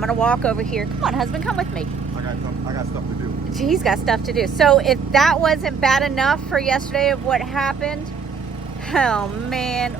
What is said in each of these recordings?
I'm gonna walk over here. Come on, husband, come with me. I got stuff to do. He's got stuff to do. So if that wasn't bad enough for yesterday of what happened, oh man.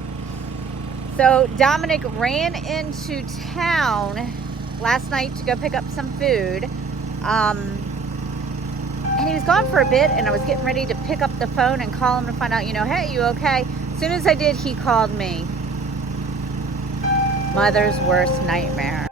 So Dominic ran into town last night to go pick up some food. And he was gone for a bit, and I was getting ready to pick up the phone and call him to find out, you know, hey, you okay? As soon as I did, he called me. Mother's worst nightmare.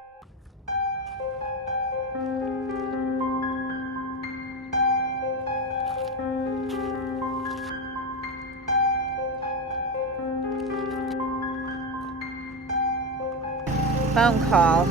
Phone call.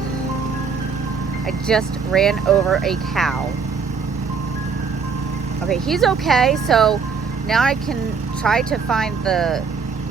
I just ran over a cow. Okay, he's okay, so now I can try to find the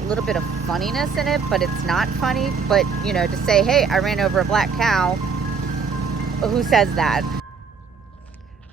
little bit of funniness in it, but it's not funny. But, you know, to say, hey, I ran over a black cow, who says that? All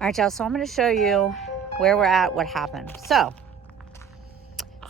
right, y'all, so I'm going to show you where we're at, what happened. So,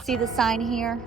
see the sign here?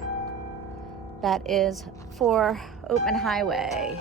That is for Oatman Highway.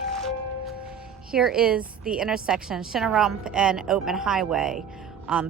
Here is the intersection, Shinnerump and Oatman Highway.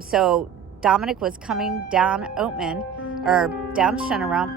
So Dominic was coming down Oatman, or down Shinnerump,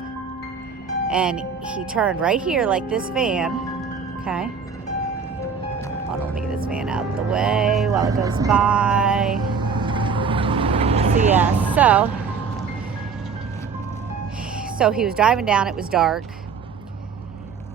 and he turned right here like this van, okay? Hold on, let me get this van out of the way while it goes by. So yeah, so he was driving down, it was dark.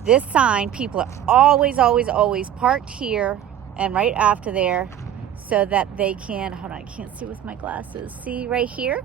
This sign, people are always parked here and right after there so that they can, hold on, I can't see with my glasses. See right here?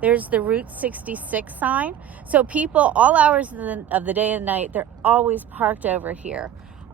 There's the Route 66 sign. So people, all hours of the day and night, they're always parked over here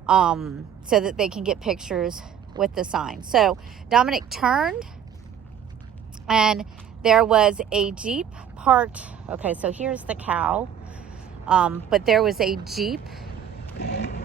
so that they can get pictures with the sign. So Dominic turned and there was a Jeep parked. Okay, so here's the cow. But there was a Jeep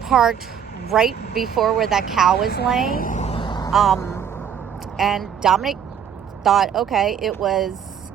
parked right before where that cow was laying. And Dominic thought, okay, it was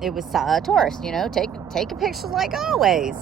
a tourist, you know, taking pictures like always.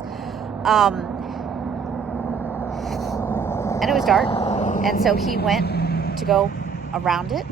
And it was dark. And so he went to go around it.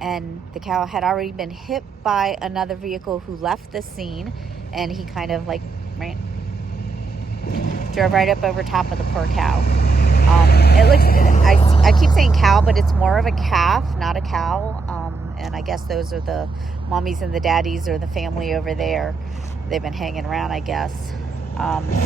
And the cow had already been hit by another vehicle who left the scene. And he kind of like drove right up over top of the poor cow. It looks, I keep saying cow, but it's more of a calf, not a cow. And I guess those are the mommies and the daddies or the family over there. They've been hanging around, I guess.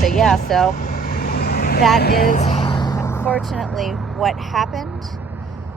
So yeah, so that is unfortunately what happened.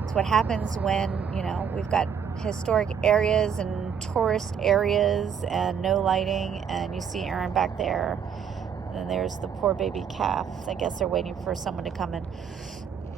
It's what happens when, you know, we've got historic areas and tourist areas and no lighting, and you see Aaron back there, and there's the poor baby calf. I guess they're waiting for someone to come in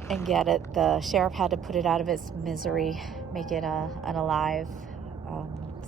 and get it. The sheriff had to put it out of its misery, make it unalive.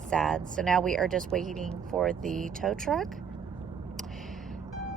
Sad. So now we are just waiting for the tow truck.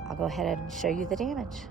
I'll go ahead and show you the damage.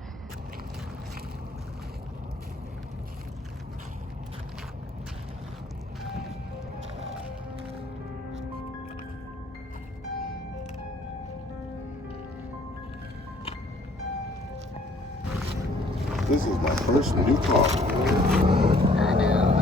This is my first new car. I know.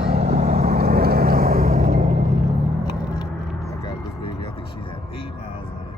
I got this baby, I think she had 8 miles on it.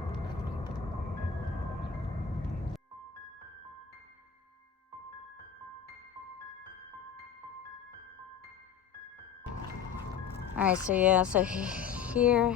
All right, so yeah, so here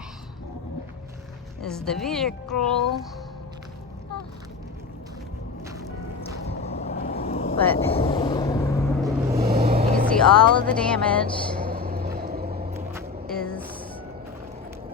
is the vehicle. But you can see all of the damage is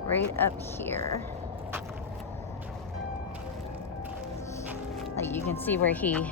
right up here. Like you can see where he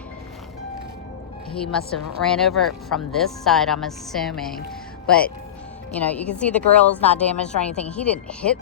must have ran over it from this side, I'm assuming. But you know, you can see the grill is not damaged or anything. He didn't hit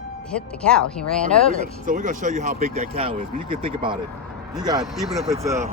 the cow. He ran over it. So we're gonna show you how big that cow is. But you can think about it. You got, even if it's a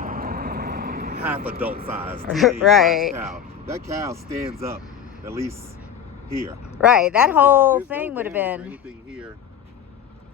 half adult size, right? Cow. That cow stands up at least here. Right. That whole there's thing no would have damage or been anything here.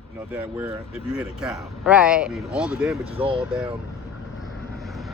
You know, that where if you hit a cow. right. I mean, all the damage is all down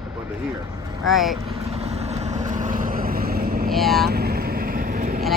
up under here. Right.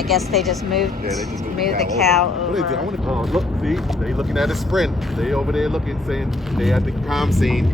I guess they just moved. Yeah, they just moved the cow over. I want to look. See, they looking at a sprint. They over there looking, saying they at the crime scene.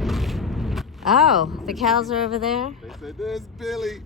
Oh, the cows are over there. They said, "There's Billy."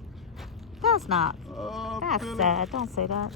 That's not. Oh, That's Billy. sad. Don't say that.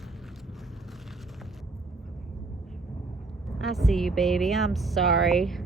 I see you, baby. I'm sorry.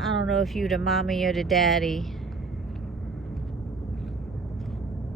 I don't know if you the mommy or the daddy.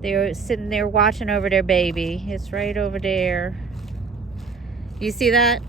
They're sitting there watching over their baby. It's right over there. You see that?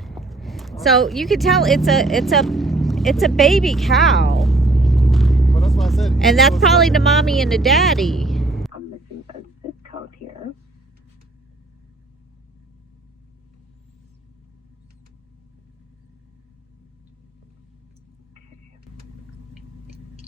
So you can tell it's a baby cow. Well, that's what I said. And that's probably the mommy and the daddy. I'm missing a zip code here.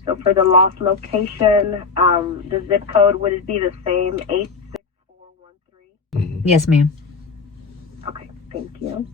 So for the lost location, the zip code, would it be the same, 86413? Yes, ma'am. Okay, thank you.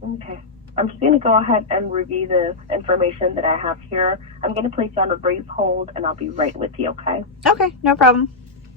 Okay. I'm just going to go ahead and review the information that I have here. I'm going to place you on a brief hold, and I'll be right with you, okay? Okay, no problem.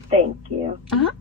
Thank you. Uh-huh.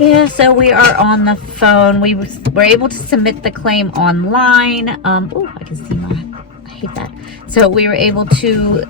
Yeah, so we are on the phone. We were able to submit the claim online. Oh, I can see I hate that. So we were able to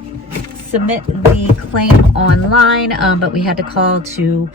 submit the claim online, but we had to call to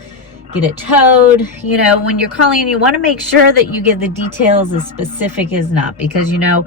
get it towed. You know, when you're calling, you want to make sure that you give the details as specific as not, because, you know,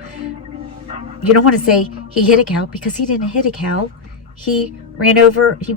you don't want to say he hit a cow, because he didn't hit a cow. He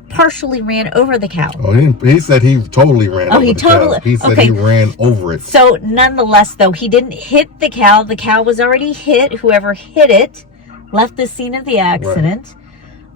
partially ran over the cow. Oh, he said he totally ran over the cow. He said he ran over it. So nonetheless, though, he didn't hit the cow. The cow was already hit. Whoever hit it left the scene of the accident.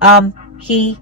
Right. He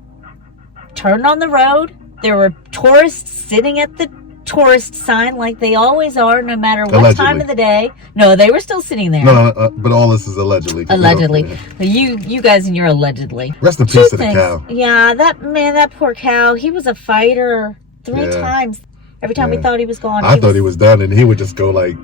turned on the road. There were tourists sitting at the tourist sign like they always are, no matter what time of the day. No, they were still sitting there. No, but all this is allegedly. Allegedly. You guys and your allegedly. Rest in peace to the cow. Yeah, that poor cow. He was a fighter 3 times. Every time we thought he was gone. I thought he was done, and he would just go like,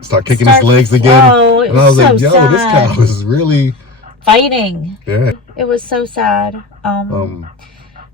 start kicking his legs again. Oh, and I was like, yo, this cow is really fighting. Yeah. It was so sad.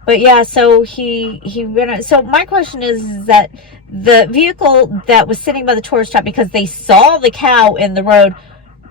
But yeah, so he ran. So my question is that the vehicle that was sitting by the tourist trap, because they saw the cow in the road,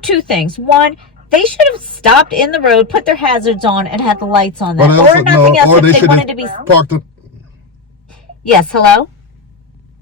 2 things. One, they should have stopped in the road, put their hazards on, and had the lights on them, or nothing else. If they wanted to be parked. Yes, hello.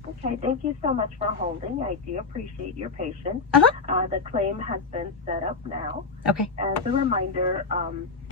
Okay, thank you so much for holding. I do appreciate your patience. The claim has been set up now. Okay. As a reminder,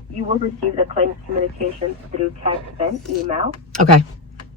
you will receive the claims communications through text and email. Okay.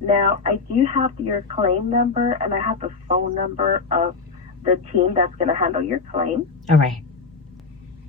Now, I do have your claim number, and I have the phone number of the team that's going to handle your claim. All right.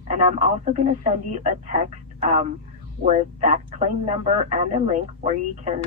And I'm also going to send you a text with that claim number and a link where you can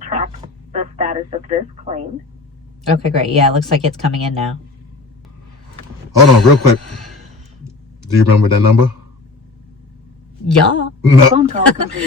track the status of this claim. Okay, great. Yeah, it looks like it's coming in now. Hold on, real quick. Do you remember that number? Yeah. No.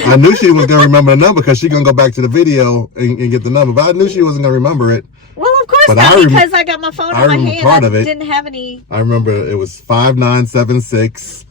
I knew she was gonna remember the number because she's gonna go back to the video and get the number. But I knew she wasn't gonna remember it. Well, of course not, because I got my phone in my hand. Part of it. Didn't have any. I remember it was 5976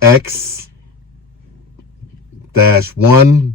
X-1.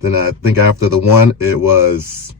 Then I think after the 1, it was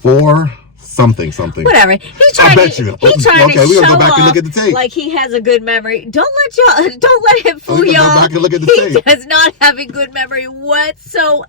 4 something. Whatever. He's trying to show we're gonna go back and look at the tape. Like he has a good memory. Don't let him fool y'all. Go back and look at the tape. He does not have a good memory whatsoever.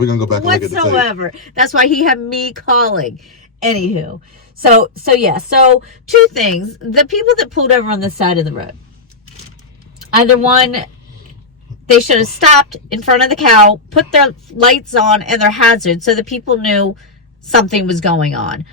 We're gonna go back and look at the tape. Whatsoever. That's why he had me calling. Anywho. So yeah. So 2 things. The people that pulled over on the side of the road. Either one, they should have stopped in front of the cow, put their lights on and their hazards so that people knew something was going on,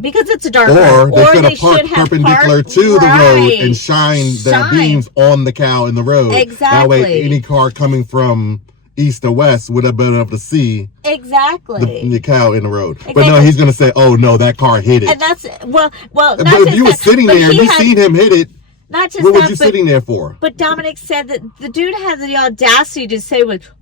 because it's a dark road. Or they should have parked perpendicular to the road and shine their beams on the cow in the road. Exactly. That way, any car coming from east or west, would have been able to see Exactly. the cow in the road. Exactly. But no, he's going to say, oh, no, that car hit it. And that's, well, but if you were sitting there, you seen him hit it, not just what was you sitting there for? But Dominic said that the dude had the audacity to say,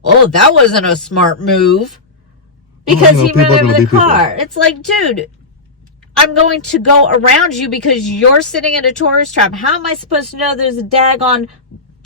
"Oh, that wasn't a smart move," because he ran over the car. It's like, dude, I'm going to go around you because you're sitting in a tourist trap. How am I supposed to know there's a daggone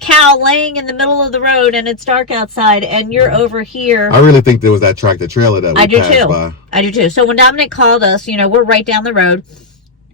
cow laying in the middle of the road and it's dark outside and you're over here? I really think there was that tractor trailer that we passed by. I do too. So when Dominic called us, we're right down the road.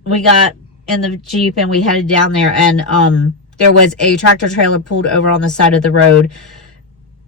We got in the Jeep and we headed down there, and there was a tractor trailer pulled over on the side of the road,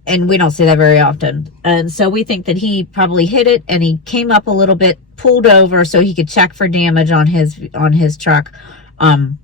and we don't see that very often. And so we think that he probably hit it, and he came up a little bit, pulled over so he could check for damage on his truck, and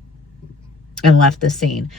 left the scene.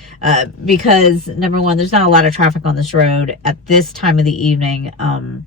Because number one, there's not a lot of traffic on this road at this time of the evening. And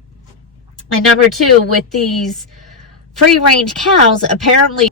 number two, with these free range cows, apparently,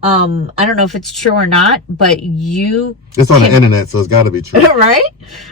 I don't know if it's true or not, but it's on the internet, so it's got to be true. Right?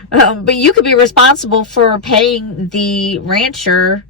But you could be responsible for paying the rancher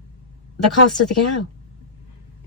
the cost of the cow.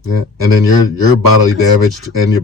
Yeah, and then your bodily damage and your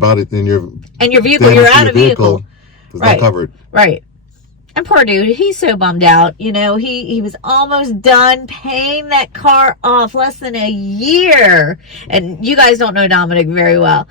vehicle, you're out of vehicle. Is not covered. Right. And poor dude, he's so bummed out. He was almost done paying that car off, less than a year. And you guys don't know Dominic very well.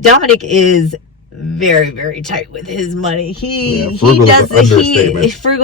Dominic is very, very tight with his money. Frugal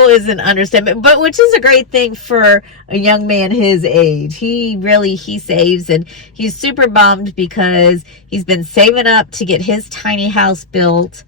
is an understatement, but which is a great thing for a young man his age. He saves, and he's super bummed because he's been saving up to get his tiny house built.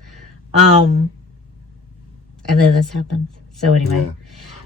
And then this happens. So anyway. Yeah.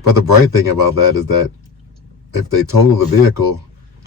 But the bright thing about that is that if they total the vehicle,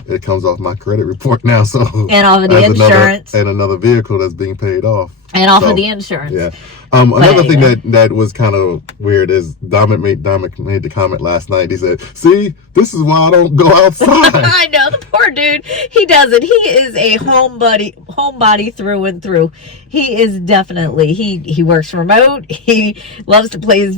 it comes off my credit report now. So and off of the insurance. Another vehicle that's being paid off. And off of the insurance. Yeah. Another thing that was kind of weird is Dominic made the comment last night. He said, "See, this is why I don't go outside." I know, the poor dude. He doesn't. He is a homebody through and through. He is definitely. He works remote. He loves to play his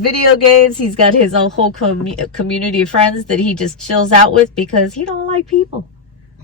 video games. He's got his own whole community of friends that he just chills out with because he don't like people.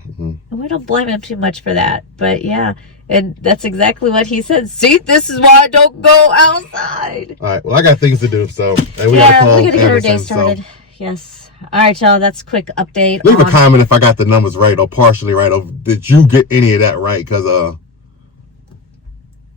Mm-hmm. And we don't blame him too much for that. But yeah. And that's exactly what he said. See, this is why I don't go outside. All right. Well, I got things to do, so and we gotta get our day started. So. Yes. All right, y'all. That's a quick update. Leave a comment if I got the numbers right or partially right, or did you get any of that right? Because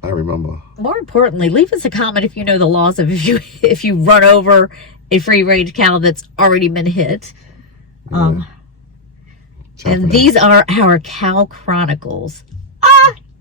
I remember. More importantly, leave us a comment if you know the laws of if you run over a free range cow that's already been hit. And these are our cow chronicles.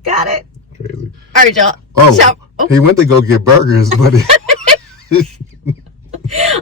Got it. Crazy. All right, y'all. He went to go get burgers, but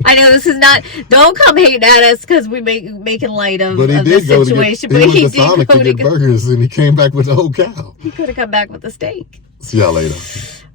I know this is not. Don't come hating at us because we making light of the situation. But he did go to get burgers, and he came back with the whole cow. He could have come back with a steak. See y'all later.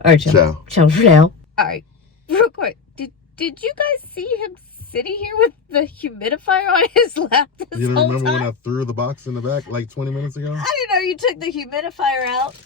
All right, y'all. Ciao for now. All right, real quick. Did you guys see him sitting here with the humidifier on his lap this whole time? You don't remember when I threw the box in the back like 20 minutes ago? I didn't know you took the humidifier out.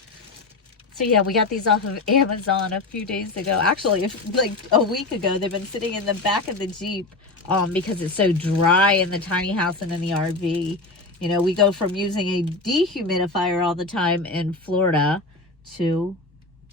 So yeah, we got these off of Amazon a few days ago. Actually, like a week ago. They've been sitting in the back of the Jeep because it's so dry in the tiny house and in the RV. We go from using a dehumidifier all the time in Florida to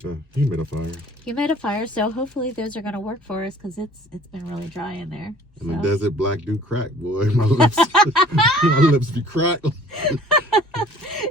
humidifier. So hopefully those are going to work for us because it's been really dry in there. And the desert black do crack, boy. My lips be cracked.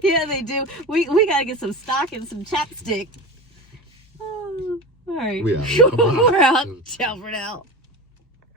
Yeah, they do. We got to get some stock and some chapstick. Oh, all right. We out. We're out. Ciao for now.